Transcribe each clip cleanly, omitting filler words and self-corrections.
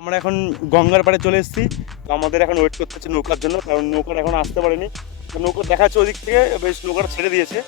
আমরা এখন গঙ্গার পাড়ে চলে এসেছি। তো আমাদের এখন ওয়েট করতে হচ্ছে নৌকার জন্য, কারণ নৌকাটা এখন আসতে পারেনি। তো নৌকা দেখা যাচ্ছে ওদিক থেকে, বেশ নৌকাটা ছেড়ে দিয়েছে।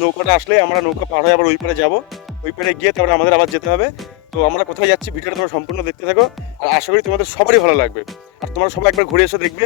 নৌকাটা আসলে আমরা নৌকা পার হয়ে আবার ওই পারে যাবো। ওই পারে গিয়ে তারপরে আমাদের আবার যেতে হবে। তো আমরা কোথায় যাচ্ছি ভিডিওটা তোমরা সম্পূর্ণ দেখতে থাকো, আর আশা করি তোমাদের সবারই ভালো লাগবে। আর তোমরা সবাই একবার ঘুরে এসে দেখবে,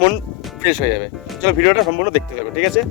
মন ফ্রেশ হয়ে যাবে। চলো ভিডিওটা সম্পূর্ণ দেখতে থাকো, ঠিক আছে?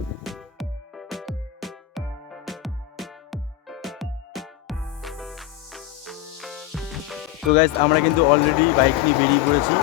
তো গাইজ আমরা কিন্তু অলরেডি বাইক নিয়ে বেরিয়ে পড়েছি।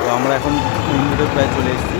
তো আমরা এখন মেন রোডে প্রায় চলে এসেছি।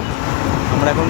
আমরা এখন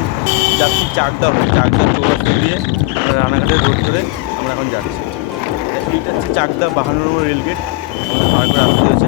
যাচ্ছি চাকদা হয়ে, চাকদা চৌরাস্তা দিয়ে আমরা রানাঘাটের রোড ধরে আমরা এখন যাচ্ছি। এইটা হচ্ছে চাকদা 52 নম্বর রেলগেট, আমাদের পার করে আসতে হয়েছে।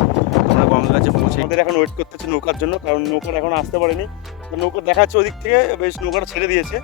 আমরা গঙ্গার কাছে পৌঁছে আমাদের এখন ওয়েট করতে হচ্ছে নৌকার জন্য, কারণ নৌকাটা এখন আসতে পারেনি। তো নৌকা দেখা যাচ্ছে ওদিক থেকে, বেশ নৌকাটা ছেড়ে দিয়েছে।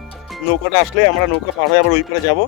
নৌকাটা আসলে আমরা নৌকা পার হয়ে আবার ওই পারে যাবো।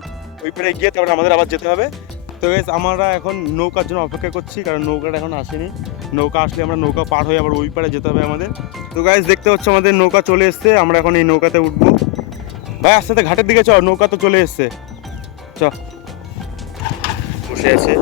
ওই পারে গিয়ে তারপরে আমাদের আবার যেতে হবে। তো গাইস আমরা এখন নৌকার জন্য অপেক্ষা করছি, কারণ নৌকাটা এখন আসেনি। নৌকা আসলে আমরা নৌকা পার হয়ে আবার ওই পারে যেতে হবে আমাদের। তো গাইস দেখতে পাচ্ছ আমাদের নৌকা চলে এসছে, আমরা এখন এই নৌকাতে উঠবো। ভাই আস্তে আস্তে ঘাটের দিকে চ, নৌকা তো চলে এসছে। চ, বসে আছে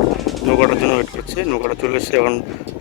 নৌকাটার জন্য ওয়েট করছে। নৌকাটা চলে এসছে, এখন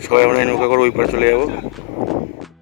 সবাই আমরা এই নৌকা করে ওই পারে চলে যাবো।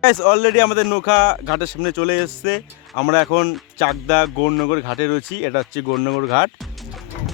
গাইস অলরেডি আমাদের নৌকা ঘাটের সামনে চলে এসছে। আমরা এখন চাকদা গৌরনগর ঘাটে রয়েছি। এটা হচ্ছে গৌরনগর ঘাট।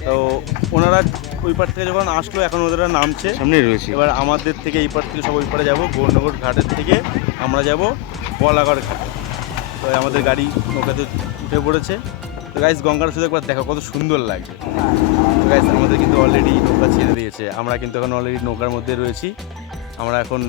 তো ওনারা ওই পার থেকে যখন আসলো, এখন ওদের নামছে, সামনেই রয়েছে। এবার আমাদের থেকে এই পার থেকে সব ওই পারে যাবো। গৌরনগর ঘাটের থেকে আমরা যাব বলাগড় ঘাটে। তো আমাদের গাড়ি নৌকাতে উঠে পড়েছে। তো গাইস গঙ্গার শুধু একবার দেখো কত সুন্দর লাগে। তো গাইস আমাদের কিন্তু অলরেডি নৌকা ছেড়ে দিয়েছে, আমরা কিন্তু এখন অলরেডি নৌকার মধ্যে রয়েছি। আমরা এখন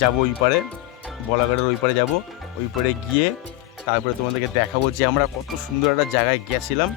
যাব ওই পারে, বলাগড়ের ওই পারে যাব। ওই পারে গিয়ে তারপরে তোমাদেরকে দেখাবো যে আমরা কত সুন্দর একটা জায়গায় গেছিলাম।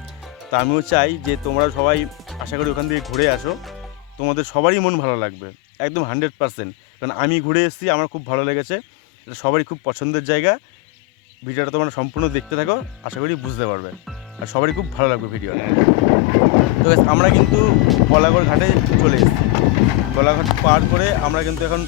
তো আমিও চাই যে তোমরা সবাই আশা করি ওখান থেকে ঘুরে আসো, তোমাদের সবারই মন ভালো লাগবে একদম 100%। কারণ আমি ঘুরে এসেছি, আমার খুব ভালো লেগেছে। এটা সবারই খুব পছন্দের জায়গা। ভিডিওটা তোমরা সম্পূর্ণ দেখতে থাকো, আশা করি বুঝতে পারবে, আর সবারই খুব ভালো লাগবে ভিডিওটা। তো আমরা কিন্তু বলাগড় ঘাটে চলে এসেছি। বলাঘাট পার করে আমরা কিন্তু এখন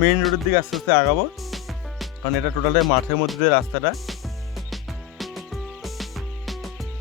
মেন রোডের দিকে আস্তে আস্তে আগাবো, কারণ এটা টোটালটাই মাঠের মধ্যে দিয়ে রাস্তাটা।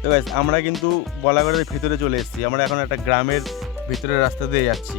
তো গাইস আমরা কিন্তু বলাগড়ের ভিতরে চলে এসেছি। আমরা এখন একটা গ্রামের ভিতরের রাস্তা দিয়ে যাচ্ছি।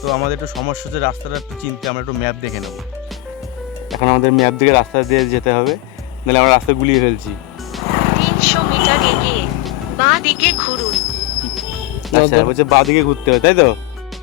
তো আমাদের একটু সমস্যা হচ্ছে রাস্তাটা একটু চিনতে, আমরা একটু ম্যাপ দেখে নেব। এখন আমাদের ম্যাপ দিকে রাস্তা দিয়ে যেতে হবে, নাহলে আমরা রাস্তা গুলিয়ে ফেলছি। 300 মিটার এগিয়ে বাঁ দিকে ঘুরুন। আচ্ছা বলছে বাঁ দিকে ঘুরতে হবে, তাই তো?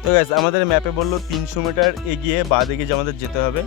তো গাইস আমাদের ম্যাপে বললো 300 মিটার এগিয়ে বাঁ দিকে যে আমাদের যেতে হবে।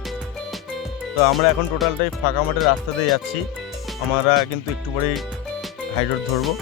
তো আমরা এখন টোটালটাই ফাঁকা মাঠের রাস্তা দিয়ে যাচ্ছি। আমরা কিন্তু একটু পরেই হাই রোড ধরবো।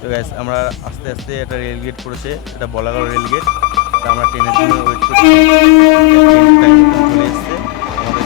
তো গাইস আমরা আস্তে আস্তে একটা রেলগেট পড়েছে, এটা বলাগড় রেলগেট। তো আমরা ট্রেনের জন্য ওয়েট করছি। ট্রেন চলে এসছে, আমাদের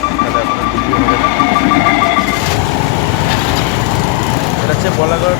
এটা হচ্ছে বলাগড়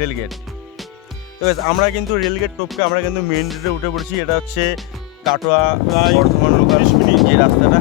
রেলগেট। তো গাইস আমরা কিন্তু রেলগেট টপকে আমরা কিন্তু মেন রোডে উঠে পড়েছি। এটা হচ্ছে কাটোয়া বর্ধমান লোকাল যে রাস্তাটা,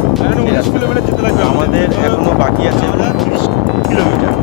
আমাদের এখনো বাকি আছে 30 কিলোমিটার।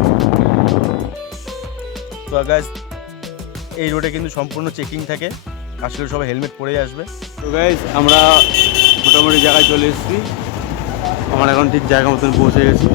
তো গাইস এই রোডে কিন্তু সম্পূর্ণ চেকিং থাকে, আসলে সবাই হেলমেট পরেই আসবে। তো গাইস আমরা মোটামুটি জায়গায় চলে এসেছি, আমরা এখন ঠিক জায়গা মতন পৌঁছে গেছি।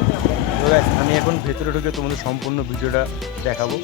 তো গাইস আমি এখন ভেতরে ঢুকে তোমাদের সম্পূর্ণ ভিডিওটা দেখাবো।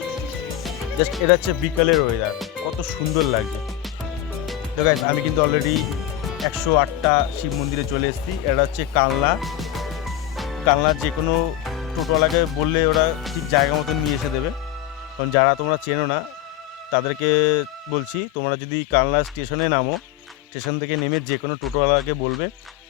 জাস্ট এটা হচ্ছে বিকালের ওয়েদার, কত সুন্দর লাগছে। তো গাইস আমি কিন্তু অলরেডি 108টা শিব মন্দিরে চলে এসেছি। এটা হচ্ছে কালনার যে কোনো টোটোওয়ালাকে বললে ওরা ঠিক জায়গা মতন নিয়ে এসে দেবে। কারণ যারা তোমরা চেনো না তাদেরকে বলছি, তোমরা যদি কালনা স্টেশনে নামো, স্টেশন থেকে নেমে যে কোনো টোটোওয়ালাকে বলবে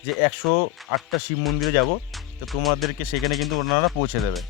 যে 108টা শিব মন্দিরে যাব, তো তোমাদেরকে সেখানে কিন্তু ওনারা পৌঁছে দেবে।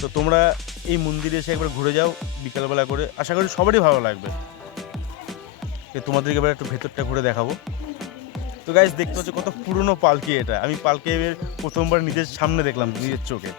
তো তোমরা এই মন্দিরে এসে একবার ঘুরে যাও বিকালবেলা করে, আশা করি সবারই ভালো লাগবে। তোমাদেরকে এবার একটু ভেতরটা ঘুরে দেখাবো। তো গাইস দেখতে হচ্ছে কত পুরনো পালকি এটা, আমি পালকি প্রথমবার নিজের সামনে দেখলাম নিজের চোখে।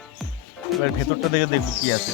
এবার ভেতরটা দেখে দেখবো কি আছে।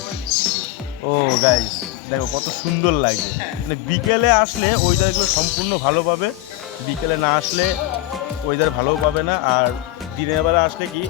ও গাইস দেখো কত সুন্দর লাগছে। মানে বিকেলে আসলে ওয়েদারগুলো সম্পূর্ণ ভালো পাবে, বিকেলে না আসলে ওয়েদার ভালোও পাবে না। আর দিনের বেলা আসলে কি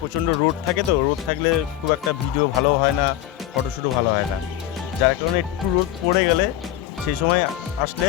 প্রচণ্ড রোদ থাকে, তো রোদ থাকলে খুব একটা ভিডিও ভালো হয় না, ফটোশ্যুটও ভালো হয় না। যার কারণে একটু রোদ পড়ে গেলে সেই সময় আসলে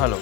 ভালো।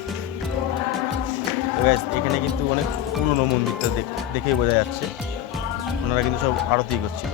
তো গাইস এখানে কিন্তু অনেক পুরনো মন্দিরটা দেখেই বোঝা যাচ্ছে, ওনারা কিন্তু সব আরতি করছিল।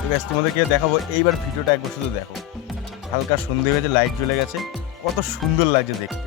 তো গাইস তোমাদেরকে দেখাবো, এইবার ভিডিওটা একবার শুধু দেখো। হালকা সন্ধে হয়েছে, লাইট জ্বলে গেছে, কত সুন্দর লাগছে দেখতে।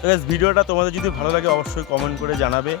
তো গাইস ভিডিওটা তোমাদের যদি ভালো লাগে অবশ্যই কমেন্ট করে জানাবে।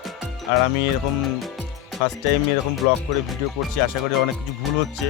আর আমি এরকম ফার্স্ট টাইম এরকম ব্লগ করে ভিডিও করছি, আশা করি অনেক কিছু ভুল হচ্ছে,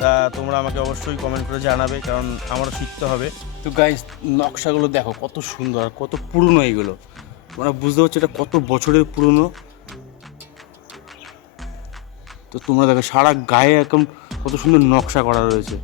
তা তোমরা আমাকে অবশ্যই কমেন্ট করে জানাবে, কারণ আমারও শিখতে হবে। তো গাইস নকশাগুলো দেখো কত সুন্দর আর কত পুরনো এগুলো, তোমরা বুঝতে পারছো এটা কত বছরের পুরনো। তো তোমরা দেখো সারা গায়ে এখন কত সুন্দর নকশা করা রয়েছে।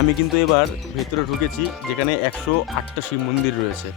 আমি কিন্তু এবার ভেতরে ঢুকেছি যেখানে 108টা শিব মন্দির রয়েছে।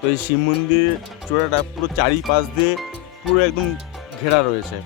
তো এই শিব মন্দির চূড়াটা পুরো চারিপাশ দিয়ে পুরো একদম ঘেরা রয়েছে,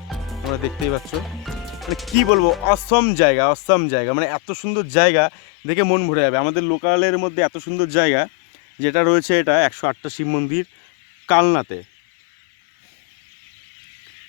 তোমরা দেখতেই পাচ্ছ। মানে কী বলবো, অসম জায়গা, অসম জায়গা, মানে এত সুন্দর জায়গা দেখে মন ভরে যাবে। আমাদের লোকালের মধ্যে এত সুন্দর জায়গা যেটা রয়েছে, এটা 108টা শিব মন্দির কালনাতে।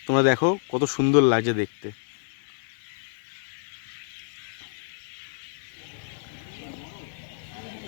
তোমরা দেখো কত সুন্দর লাগছে দেখতে।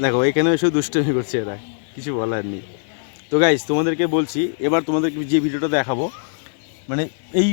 দেখো এখানে এসে দুষ্টুমি করছে এরা, কিছু বলার নেই। তো গাইস তোমাদেরকে বলছি, এবার তোমাদেরকে যে ভিডিওটা দেখাবো, মানে এই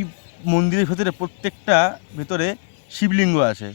মন্দিরের ভেতরে প্রত্যেকটা ভেতরে শিবলিঙ্গ আছে,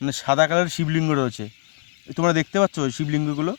মানে সাদা কালারের শিবলিঙ্গ রয়েছে, তোমরা দেখতে পাচ্ছ ওই শিবলিঙ্গগুলো।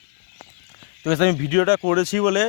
তো গাইস আমি ভিডিওটা করেছি বলে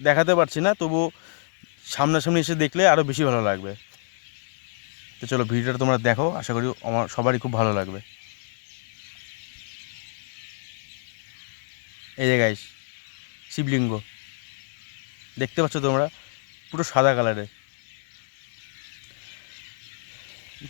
দেখাতে পারছি না, তবু সামনাসামনি এসে দেখলে আরও বেশি ভালো লাগবে। তো চলো ভিডিওটা তোমরা দেখো, আশা করি আমার সবারই খুব ভালো লাগবে। এই যে গাইস শিবলিঙ্গ দেখতে পাচ্ছ তোমরা, পুরো সাদা কালারের,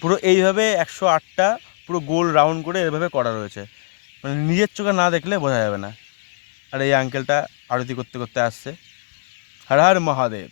পুরো এইভাবে 108টা পুরো গোল রাউন্ড করে এভাবে করা রয়েছে, মানে নিজের চোখে না দেখলে বোঝা যাবে না। আর এই আঙ্কেলটা আরতি করতে করতে আসছে। হর হর মহাদেব।